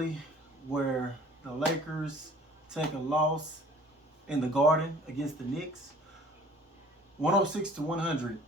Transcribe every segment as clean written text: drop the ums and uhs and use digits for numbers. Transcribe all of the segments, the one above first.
anomaly where the Lakers take a loss in the Garden against the Knicks, 106-100.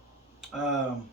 Um,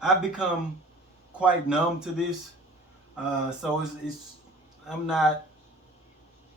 I've become quite numb to this, so it's I'm not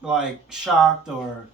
like shocked or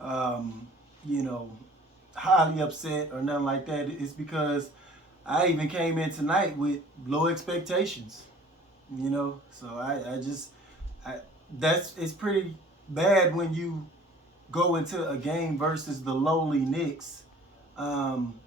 um, you know highly upset or nothing like that. It's because I even came in tonight with low expectations. So I just I that's it's pretty bad when you go into a game versus the lowly Knicks, um,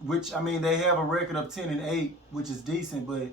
which I mean they have a record of 10-8, which is decent, but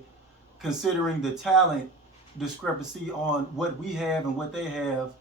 considering the talent discrepancy on what we have and what they have,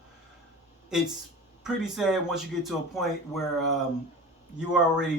it's pretty sad once you get to a point where you already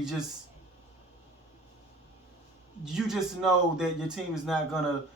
you just know that your team is not gonna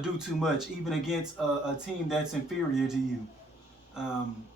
do too much, even against a team that's inferior to you. Um,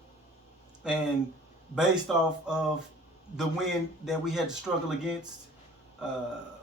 and based off of the win that we had to struggle against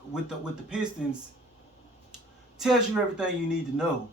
with the Pistons, tells you everything you need to know.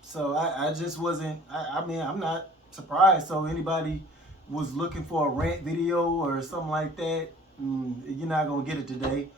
So I just wasn't. I mean, I'm not surprised. So anybody was looking for a rant video or something like that, you're not gonna get it today.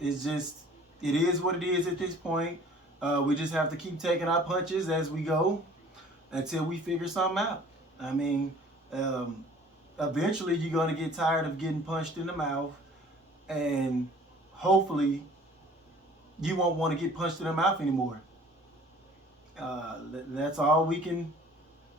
It's just it is what it is at this point. We just have to keep taking our punches as we go until we figure something out. I mean, eventually you're gonna get tired of getting punched in the mouth, and hopefully you won't want to get punched in the mouth anymore. That's all we can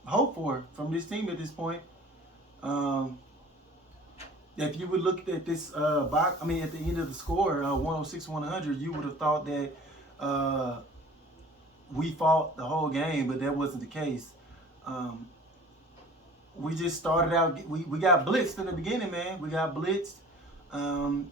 hope for from this team at this point. Um, if you would look at this box, I mean, at the end of the score, 106-100, you would have thought that we fought the whole game, but that wasn't the case. Um, we just started out. We got blitzed in the beginning, man. We got blitzed, and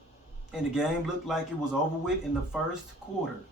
the game looked like it was over with in the first quarter.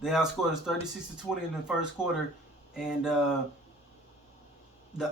They outscored us 36-20 in the first quarter, and the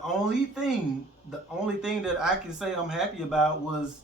only thing that I can say I'm happy about was,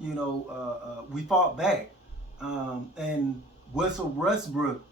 we fought back, and Russell Westbrook,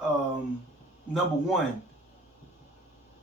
number one,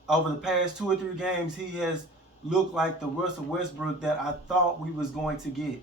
over the past 2 or 3 games, he has looked like the Russell Westbrook that I thought we was going to get.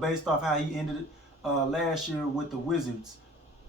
Based off how he ended last year with the Wizards.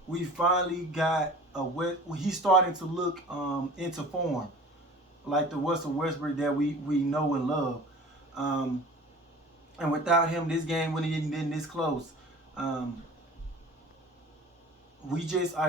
We finally got he's starting to look into form, like the Russell Westbrook that we know and love. And without him, this game wouldn't even been this close. Our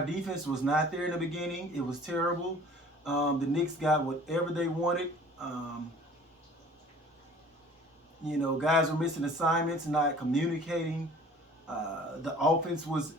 defense was not there in the beginning. It was terrible. The Knicks got whatever they wanted. Guys were missing assignments, not communicating. The offense was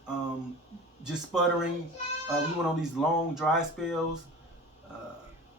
just sputtering. We went on these long dry spells.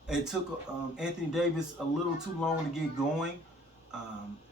It took Anthony Davis a little too long to get going.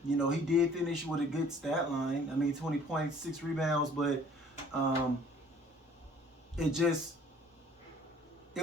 He did finish with a good stat line. I mean, 20 points, 6 rebounds, but it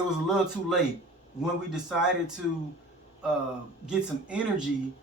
was a little too late. When we decided to get some energy,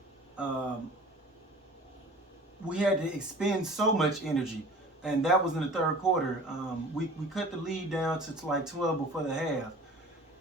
we had to expend so much energy, and that was in the third quarter. We cut the lead down to like 12 before the half,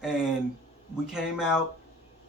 and we came out,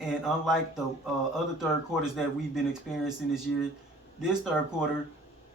and unlike the other third quarters that we've been experiencing this year, this third quarter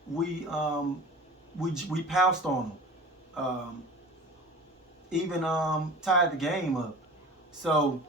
we pounced on them, even tied the game up. So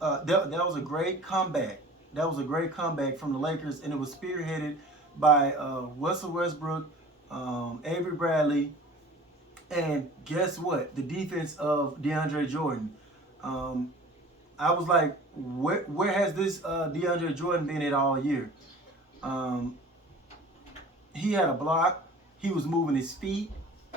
that was a great comeback. That was a great comeback from the Lakers, and it was spearheaded by Russell Westbrook, Avery Bradley, and guess what? The defense of DeAndre Jordan. I was like, where has this DeAndre Jordan been at all year? He had a block. He was moving his feet.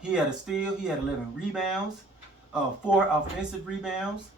He had a steal. He had 11 rebounds, 4 offensive rebounds.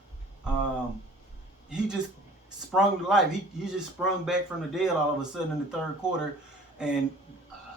He just sprung to life. He just sprung back from the dead all of a sudden in the third quarter, and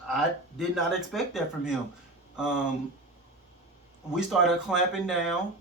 I did not expect that from him. We started clamping down,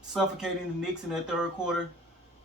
suffocating the Knicks in that third quarter,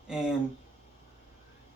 and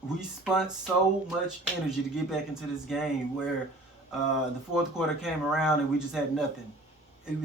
we spent so much energy to get back into this game where the fourth quarter came around and we just had nothing.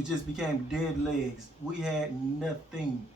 just became dead legs. We had nothing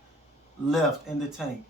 left in the tank.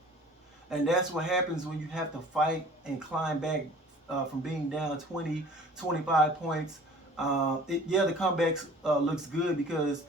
And that's what happens when you have to fight and climb back from being down 20, 25 points. Yeah, the comebacks looks good because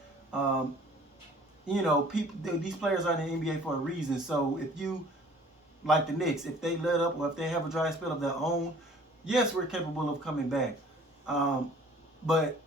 people these players are in the NBA for a reason. So if you like the Knicks, if they let up or if they have a dry spell of their own, yes, we're capable of coming back. But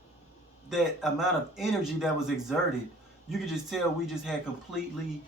that amount of energy that was exerted, you could just tell we just had completely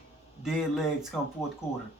dead legs come fourth quarter.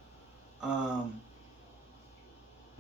Um,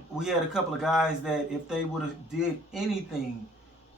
we had a couple of guys that if they would have did anything,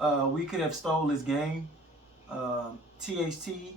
we could have stole this game. THT,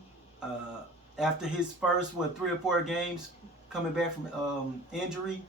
after his first 3 or 4 games coming back from injury,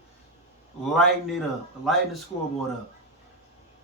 lighting it up, lighting the scoreboard up.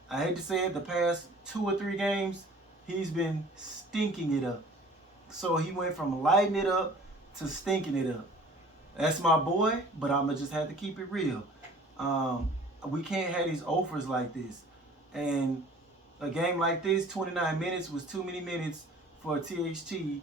I hate to say it, the past 2 or 3 games, he's been stinking it up. So he went from lighting it up to stinking it up. That's my boy, but I'ma just have to keep it real. We can't have these offers like this. And a game like this, 29 minutes was too many minutes for THT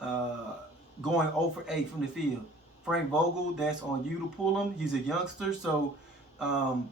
going 0 for 8 from the field. Frank Vogel, that's on you to pull him. He's a youngster, so and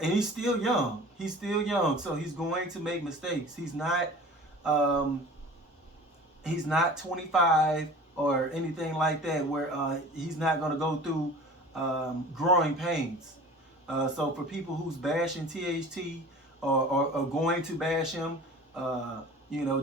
he's still young. He's still young, so he's going to make mistakes. He's not 25 or anything like that, where he's not going to go through growing pains. So for people who's bashing THT or going to bash him,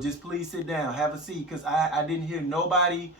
just please sit down, have a seat, because I didn't hear nobody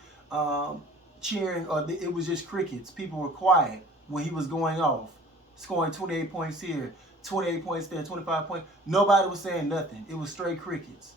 cheering, or it was just crickets. People were quiet when he was going off, scoring 28 points here, 28 points there, 25 points. Nobody was saying nothing. It was straight crickets.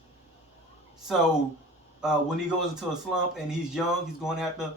So when he goes into a slump and he's young, he's going to have to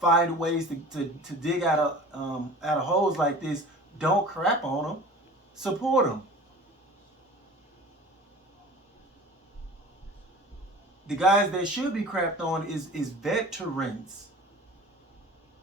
find ways to dig out of holes like this. Don't crap on him. Support him. The guys that should be crapped on is veterans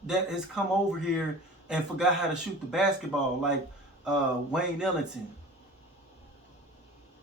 that has come over here and forgot how to shoot the basketball, like Wayne Ellington.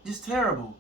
Just terrible.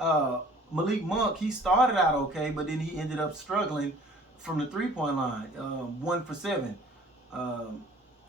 Malik Monk, he started out okay, but then he ended up struggling from the three-point line, 1 for 7.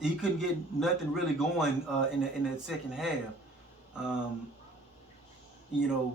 He couldn't get nothing really going in that second half.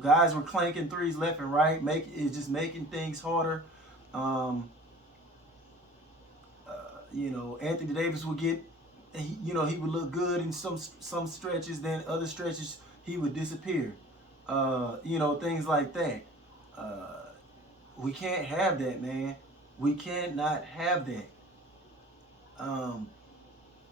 Guys were clanking threes left and right, just making things harder. Anthony Davis would get, he would look good in some stretches, then other stretches he would disappear. Things like that. We can't have that, man. We cannot have that.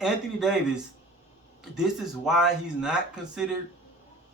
Anthony Davis, this is why he's not considered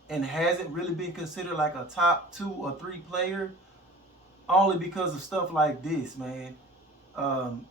and hasn't really been considered like a top 2 or 3 player, only because of stuff like this, man. When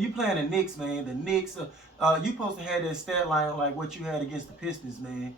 you playing the Knicks, man, the Knicks, you supposed to have that stat line like what you had against the Pistons, man.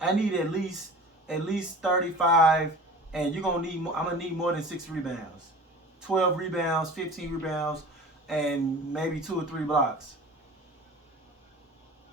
I need at least 35, and you're gonna need more. I'm gonna need more than 6 rebounds, 12 rebounds, 15 rebounds, and maybe 2 or 3 blocks.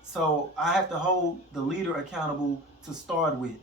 So I have to hold the leader accountable to start with.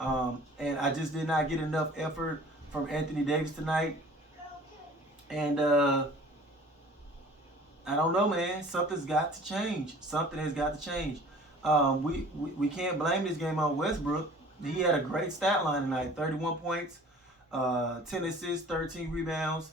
And I just did not get enough effort from Anthony Davis tonight. And I don't know, man. Something's got to change. Something has got to change. We can't blame this game on Westbrook. He had a great stat line tonight. 31 points, 10 assists, 13 rebounds,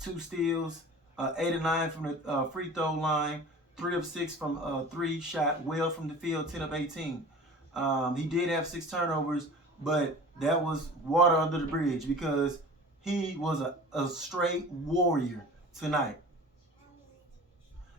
2 steals, 8 of 9 from the free throw line, 3 of 6 from 3, shot well from the field, 10 of 18. He did have 6 turnovers, but that was water under the bridge because he was a straight warrior tonight.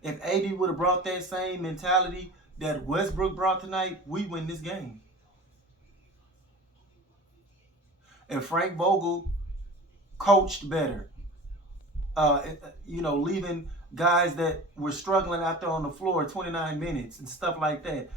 If AD would have brought that same mentality that Westbrook brought tonight, we win this game. If Frank Vogel coached better, leaving guys that were struggling out there on the floor 29 minutes and stuff like that,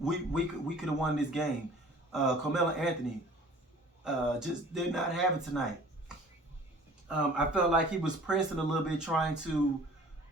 we could have won this game. Carmelo Anthony just did not have it tonight. I felt like he was pressing a little bit, trying to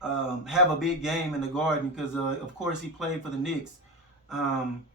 have a big game in the Garden because, of course, he played for the Knicks, um,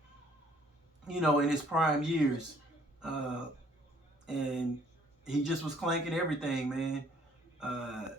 in his prime years. Uh, and he just was clanking everything, man. Uh,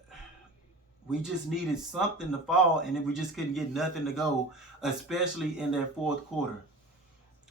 we just needed something to fall, and we just couldn't get nothing to go, especially in that fourth quarter.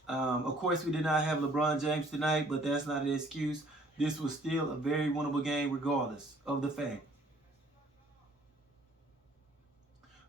Of course, we did not have LeBron James tonight, but that's not an excuse. This was still a very winnable game, regardless of the fact.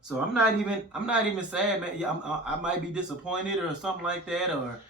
So I'm not even sad, man. Yeah, I might be disappointed or something like that, or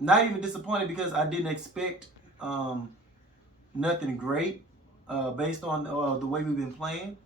not even disappointed because I didn't expect nothing great based on the way we've been playing.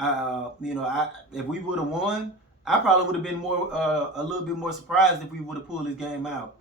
If we would have won, I probably would have been a little bit more surprised if we would have pulled this game out.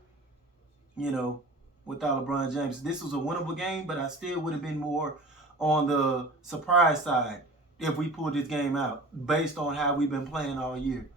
You know, without LeBron James, this was a winnable game, but I still would have been more on the surprise side if we pulled this game out based on how we've been playing all year.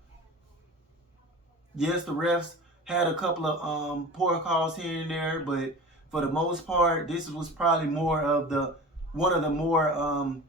Yes, the refs had a couple of poor calls here and there, but for the most part, this was probably more of one of the more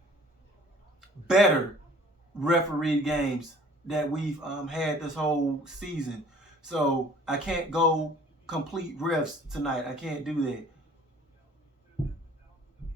better referee games that we've had this whole season. So I can't go complete refs tonight. I can't do that.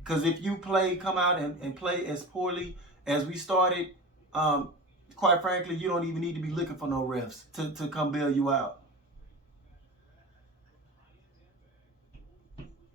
Because if you come out and play as poorly as we started, um, quite frankly, you don't even need to be looking for no refs to come bail you out.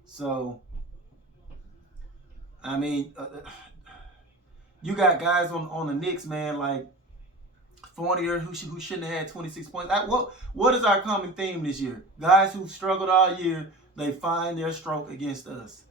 So, I mean, you got guys on the Knicks, man, like Fournier, who shouldn't have had 26 points. What is our common theme this year? Guys who struggled all year, they find their stroke against us.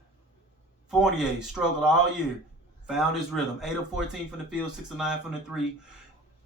Fournier struggled all year, found his rhythm. 8 of 14 from the field, 6 of 9 from the three,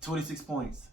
26 points.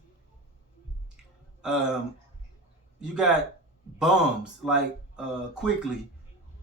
You got bums like Quickly.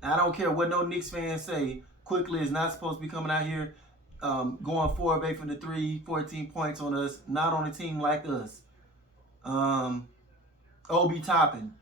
I don't care what no Knicks fans say. Quickly is not supposed to be coming out here going 4 of 8 from the three, 14 points on us. Not on a team like us. Obi Toppin,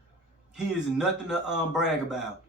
he is nothing to brag about.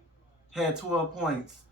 Had 12 points.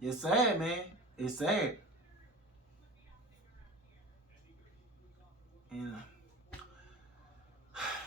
It's sad, man. It's sad. Yeah.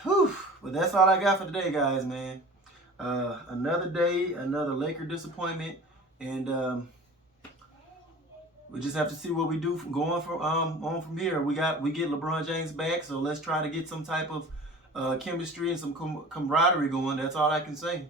Whew. But that's all I got for today, guys, man. Another day, another Laker disappointment, and we just have to see what we do from going from on from here. We get LeBron James back, so let's try to get some type of chemistry and some camaraderie going. That's all I can say.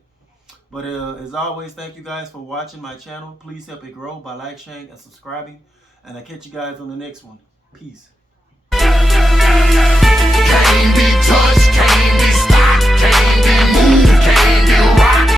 But as always, thank you guys for watching my channel. Please help it grow by sharing, and subscribing. And I'll catch you guys on the next one. Peace.